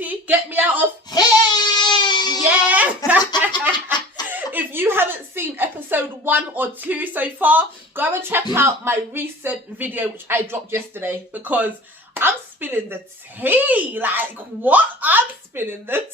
LITTY, get me out of Hey! Yeah. If you haven't seen episode 1 or 2 so far, go and check out my recent video which I dropped yesterday, because I'm spilling the tea. Like, what? I'm spilling the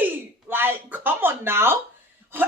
tea. Like, come on now.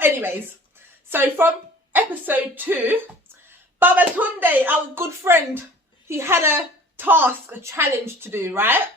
Anyways, so from episode 2, Babatunde, our good friend, he had a task, a challenge to do, right?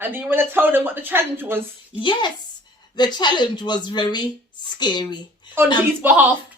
And you want to tell them what the challenge was? Yes, the challenge was very scary. On his behalf.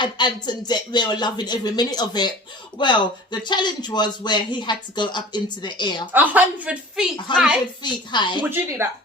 And Anton, they were loving every minute of it. Well, the challenge was where he had to go up into the air. 100 feet high. 100 feet high. Would you do that?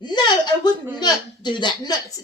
No, I would not do that. Nuts.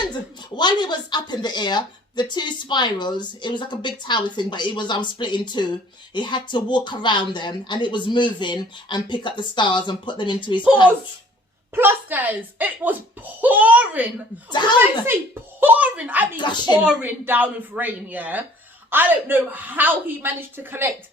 And while he was up in the air, the 2 spirals, it was like a big tower thing, but it was split in 2. He had to walk around them, and it was moving, and pick up the stars and put them into his pouch. Plus, guys, it was pouring down. When I say pouring, I mean gushing. Pouring down with rain, yeah? I don't know how he managed to collect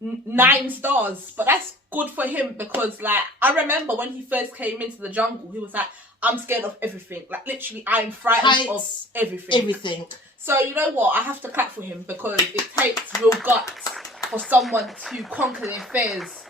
9 stars, but that's good for him, because, like, I remember when he first came into the jungle, he was like, I'm scared of everything. Like, literally, I'm frightened of everything. So, you know what? I have to clap for him, because it takes real guts for someone to conquer their fears,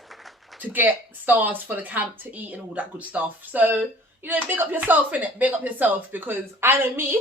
to get stars for the camp to eat and all that good stuff. So, you know, big up yourself, innit? Big up yourself, because I know me,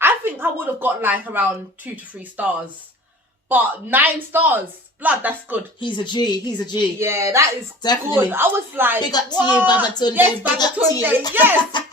I think I would have got like around 2 to 3 stars. But 9 stars, blood, that's good. He's a G. Yeah, that is definitely good. I was like, big up to you, Babatunde. Yes, big up to you. Yes.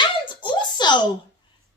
And also,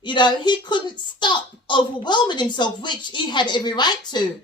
you know, he couldn't stop overwhelming himself, which he had every right to,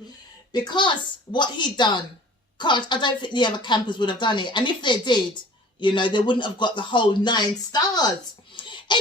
because what he'd done, I don't think the other campers would have done it. And if they did, you know, they wouldn't have got the whole 9 stars.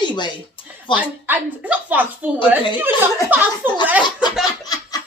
Anyway, and it's not fast forward. Okay. You were just fast forward.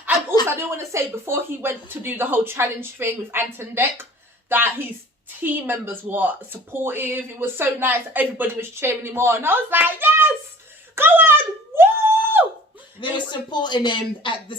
And also, I do want to say, before he went to do the whole challenge thing with Anton Deck, that his team members were supportive. It was so nice. Everybody was cheering him on. I was like, yes, go on, woo! They were supporting him at the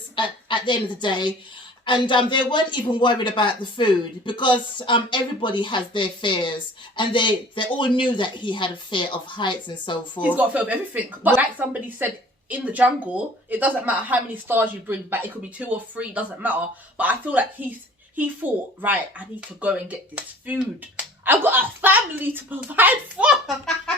end of the day. And they weren't even worried about the food, because everybody has their fears, and they all knew that he had a fear of heights and so forth. He's got a fear of everything. But like somebody said, in the jungle, it doesn't matter how many stars you bring back. It could be 2 or 3, doesn't matter. But I feel like he thought, right, I need to go and get this food. I've got a family to provide for.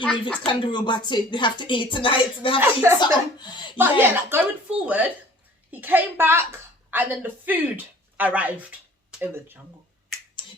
Even if it's kangaroo butty, they have to eat tonight. They have to eat something. But yeah, like going forward, he came back. And then the food arrived in the jungle.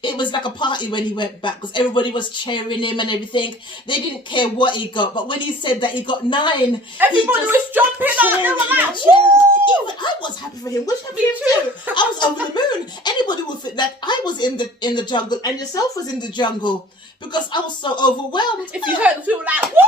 It was like a party when he went back, because everybody was cheering him and everything. They didn't care what he got, but when he said that he got 9, everybody was jumping up. They were like, even I was happy for him. Which happy too. I was over the moon. Anybody would think that I was in the jungle and yourself was in the jungle, because I was so overwhelmed. If you heard the people like, woo,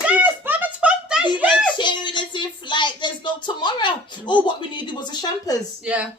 yes, Babatunde, we yes. were cheering as if like there's no tomorrow. All what we needed was a champers. Yeah,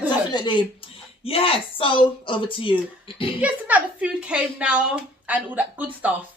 definitely. Yeah, so over to you. Yes, so now the food came now and all that good stuff.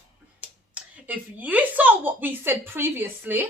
If you saw what we said previously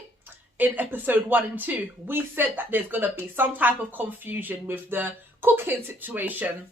in episode 1 and 2, we said that there's going to be some type of confusion with the cooking situation.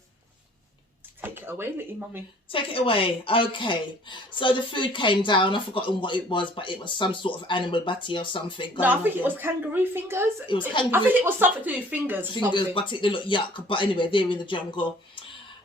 Take it away, little mummy. Take it away. Okay. So the food came down. I've forgotten what it was, but it was some sort of animal butty or something. No, I think it was kangaroo fingers. It was kangaroo. I think it was something to do with fingers. Fingers, but they look yuck. But anyway, they're in the jungle.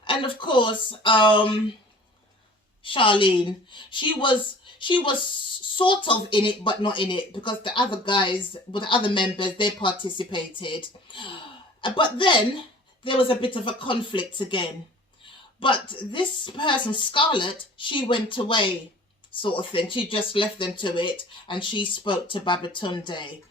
And of course, Charlene, she was sort of in it, but not in it, because the other guys, with the other members, they participated. But then there was a bit of a conflict again. But this person, Scarlett, she went away, sort of thing. She just left them to it, and she spoke to Babatunde.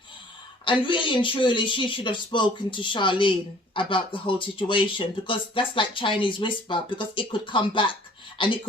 And really and truly, she should have spoken to Charlene about the whole situation, because that's like Chinese whisper, because it could come back, and it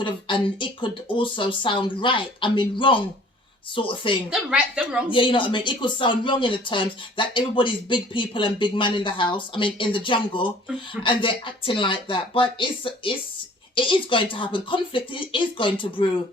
could also sound right. I mean, wrong, sort of thing. Them right, them wrong. Yeah, you know what I mean? It could sound wrong in the terms that everybody's big people and big man in the house, I mean, in the jungle, and they're acting like that. But it is going to happen. Conflict is going to brew.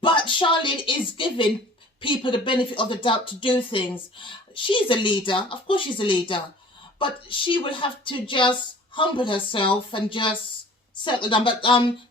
But Charlene is giving people the benefit of the doubt to do things. She's a leader. Of course she's a leader. But she will have to just humble herself and just settle down. But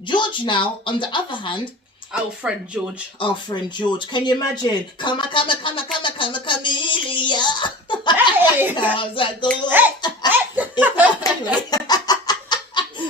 George now, on the other hand... Our friend George. Our friend George. Can you imagine? Come, Camellia. Hey! How's that going?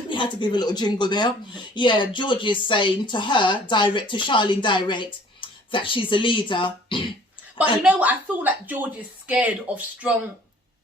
We had to give a little jingle there. Yeah, George is saying to her, to Charlene direct, that she's a leader. But you know what? I feel like George is scared of strong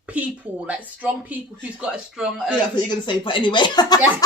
people, like strong people who's got a strong... Yeah, I thought you were going to say, but anyway. Yeah.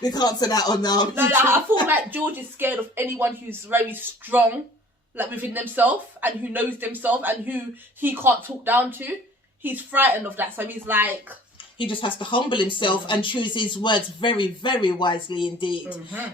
We can't say that on now. No, I feel like George is scared of anyone who's very strong, like within themselves, and who knows themselves, and who he can't talk down to. He's frightened of that, so he's like... He just has to humble himself and choose his words very, very wisely indeed.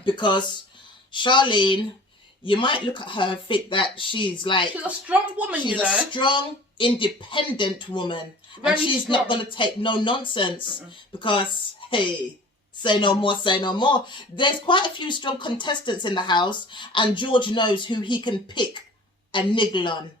Because Charlene, you might look at her and think that she's like... She's a strong woman, She's a strong, independent woman. Very and she's strong. Not going to take no nonsense. Because, hey... Say no more, say no more. There's quite a few strong contestants in the house, and George knows who he can pick and niggle on.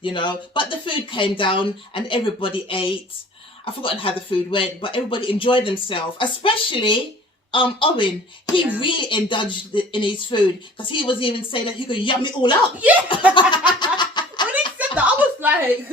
You know, but the food came down and everybody ate. I've forgotten how the food went, but everybody enjoyed themselves, especially Owen. He really indulged in his food because he was even saying that he could yum it all up. Yeah. When he said that, I was like,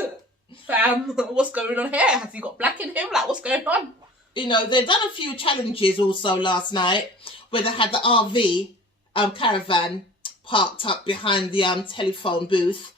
fam, what's going on here? Has he got black in him? Like, what's going on? You know, they've done a few challenges also last night where they had the RV caravan parked up behind the telephone booth.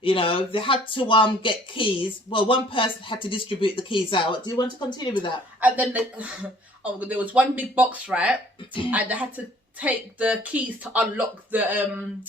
You know, they had to get keys. Well, one person had to distribute the keys out. Do you want to continue with that? And then there was one big box, right? And they had to take the keys to unlock the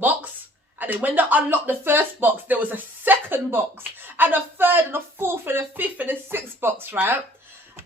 box. And then when they unlocked the first box, there was a second box, and a third, and a fourth, and a fifth, and a sixth box, right?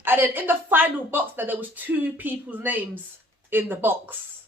And then in the final box, there was 2 people's names in the box.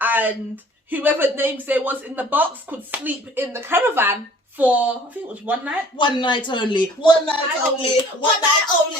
And whoever names there was in the box could sleep in the caravan for, I think it was one night. One night only. One night only. One night only.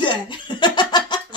Yeah.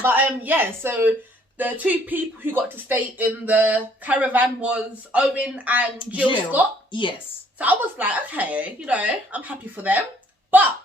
But yeah, so the 2 people who got to stay in the caravan was Owen and Jill Scott. Yes. So I was like, okay, you know, I'm happy for them. But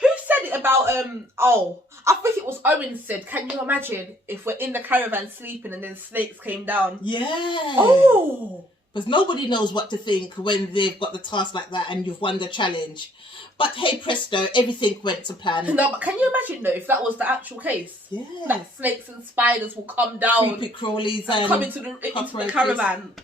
who said it about, I think it was Owen said, can you imagine if we're in the caravan sleeping and then snakes came down? Yeah. Oh. Because nobody knows what to think when they've got the task like that and you've won the challenge. But hey presto, everything went to plan. No, but can you imagine though, if that was the actual case? Yeah. Like snakes and spiders will come down. Creepy crawlies and come into the caravan.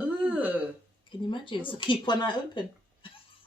Ugh. Can you imagine? So keep one eye open.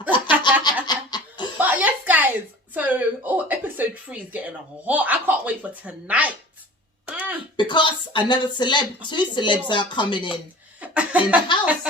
But yes, guys. So, episode 3 is getting hot. I can't wait for tonight. Because another 2 celebs are coming in the house.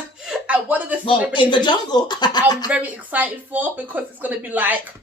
And one of the celebrities in the jungle. I'm very excited for, because it's going to be like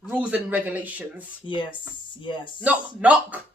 rules and regulations. Yes, yes. Knock, knock.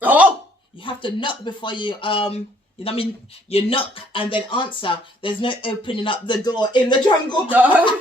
Oh! You have to knock before you, you know what I mean? You knock and then answer. There's no opening up the door in the jungle. No.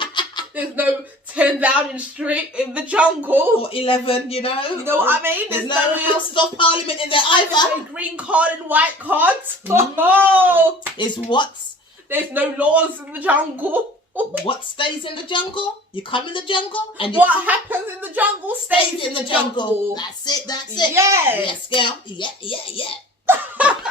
There's no 10 Downing Street in the jungle. Or 11, you know. You know what I mean? There's no Houses of Parliament in there either. There's no green card and white cards. Oh. It's what? There's no laws in the jungle. What stays in the jungle? You come in the jungle. And what happens in the jungle stays in the jungle. That's it, that's it. Yeah. Yes, girl. Yeah.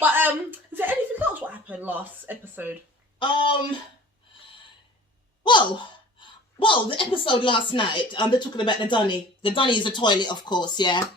But, is there anything else what happened last episode? Well, the episode last night, they're talking about the dunny. The dunny is a toilet, of course, yeah.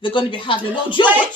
They're going to be having... Well, George... Wait,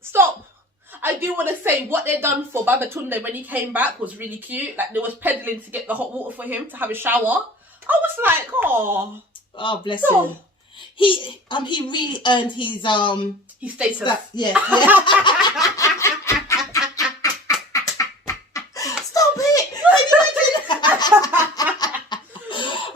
stop. I do want to say what they done for Babatunde when he came back was really cute. Like, they was peddling to get the hot water for him to have a shower. I was like, oh. Oh, bless him. He really earned his status. Yeah. Stop it! Can you imagine?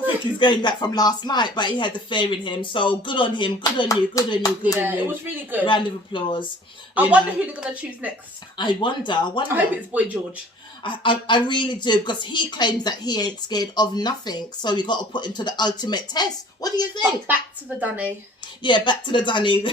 I think he's getting that from last night, but he had the fear in him. So good on him. Good on you. Good on you. Yeah, it was really good. Round of applause. I wonder who they're gonna choose next. I wonder. I hope it's Boy George. I really do, because he claims that he ain't scared of nothing. So you got to put him to the ultimate test. What do you think? But back to the dunny. Yeah, back to the dunny.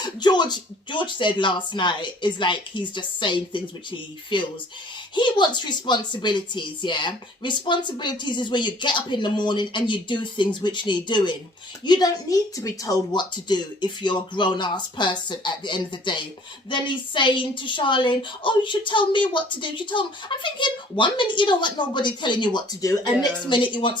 George said last night is like he's just saying things which he feels. He wants responsibilities, yeah? Responsibilities is where you get up in the morning and you do things which need doing. You don't need to be told what to do if you're a grown-ass person at the end of the day. Then he's saying to Charlene, oh, you should tell me what to do. You should tell me. I'm thinking, 1 minute you don't want nobody telling you what to do, and next minute you want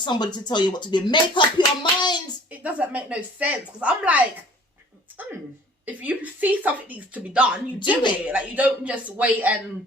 somebody to tell you what to do. Make up your mind. It doesn't make no sense, because I'm like, if you see something needs to be done, you do it. Like, you don't just wait and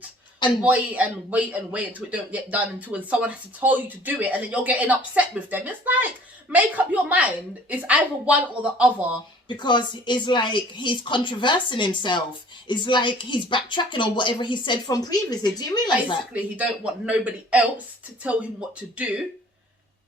wait until it don't get done, until someone has to tell you to do it, and then you're getting upset with them. It's like, make up your mind. It's either one or the other. Because it's like he's controversing himself. It's like he's backtracking on whatever he said from previously. Do you realise that? Basically, he don't want nobody else to tell him what to do.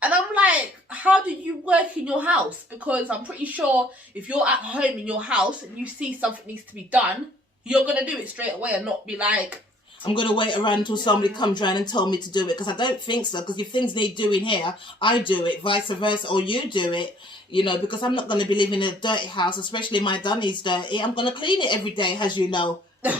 And I'm like, how do you work in your house? Because I'm pretty sure if you're at home in your house and you see something needs to be done, you're going to do it straight away and not be like, I'm going to wait around until somebody comes around and tell me to do it. Because I don't think so. Because if things need doing here, I do it. Vice versa. Or you do it. You know, because I'm not going to be living in a dirty house. Especially my dunny's dirty. I'm going to clean it every day, as you know. And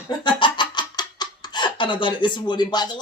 I've done it this morning, by the way.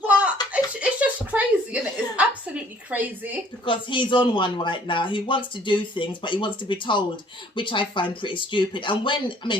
But it's just crazy, isn't it? It's absolutely crazy. Because he's on one right now. He wants to do things, but he wants to be told, which I find pretty stupid. And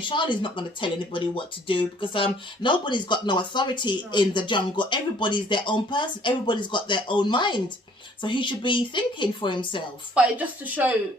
Charlie's not going to tell anybody what to do, because nobody's got no authority in the jungle. Everybody's their own person. Everybody's got their own mind. So he should be thinking for himself. But just to show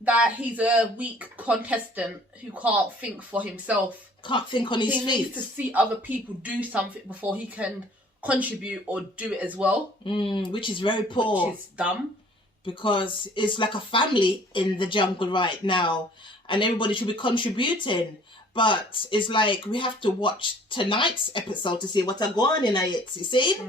that he's a weak contestant who can't think for himself. Can't think on his feet. He needs to see other people do something before he can contribute or do it as well. Which is very poor. Which is dumb. Because it's like a family in the jungle right now. And everybody should be contributing. But it's like we have to watch tonight's episode to see what are going in it, you see?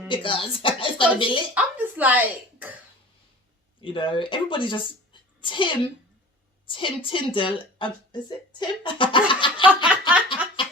Because it's going to be lit. I'm just like, you know, everybody's just Tim Tyndall. Is it Tim?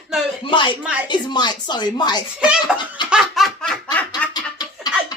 No, Mike. It's Mike. Sorry, Mike. Tim.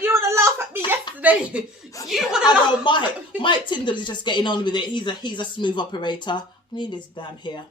You would have laughed at me yesterday. I know, Mike Tyndall is just getting on with it. He's a smooth operator. I need this damn hair.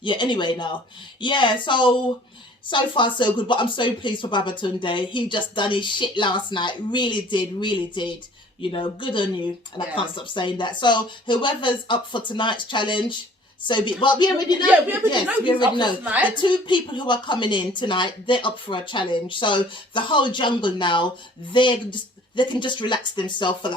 Yeah, anyway now. Yeah, so far so good. But I'm so pleased for Babatunde. He just done his shit last night. Really did. You know, good on you. And I can't stop saying that. So whoever's up for tonight's challenge, so be. Well, we already know. Yeah, we already know. The two people who are coming in tonight, they're up for a challenge. So the whole jungle now, they can just relax themselves for the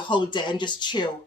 whole day and just chill.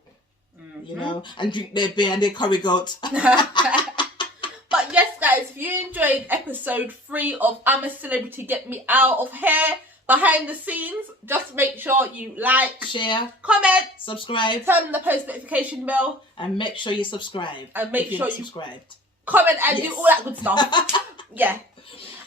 You know, and drink their beer and their curry goat. But yes, guys, if you enjoyed episode 3 of I'm a Celebrity, Get Me Out of Here behind the scenes, just make sure you like, share, comment, subscribe, turn on the post notification bell, and make sure you subscribe. And make sure you subscribed, comment, and do all that good stuff. Yeah,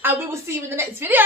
and we will see you in the next video.